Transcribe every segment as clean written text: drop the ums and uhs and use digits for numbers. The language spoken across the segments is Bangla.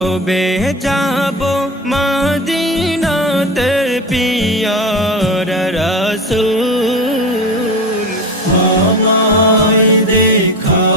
বে যাব মদিনাতে পিয়ার রাসূল আমায় দেখা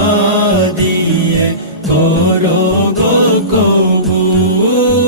দিয়ে করো গো কবুল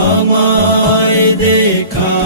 আমায় দেখা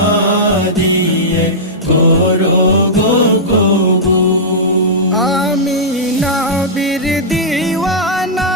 দিয়ে করো গো কবুল আমি নবীর দিওয়ানা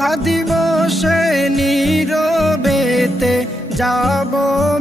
কাঁদিব সে নীরবেতে যাব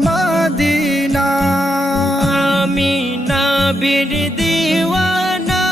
মদিনা। আমি নবীর দিওয়ানা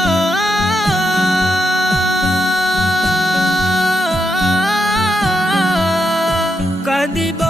কাঁদিব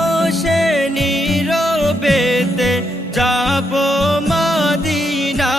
সে নীরবেতে যাব মদিনা।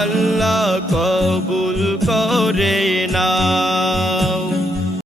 আল্লাহ কবুল করে না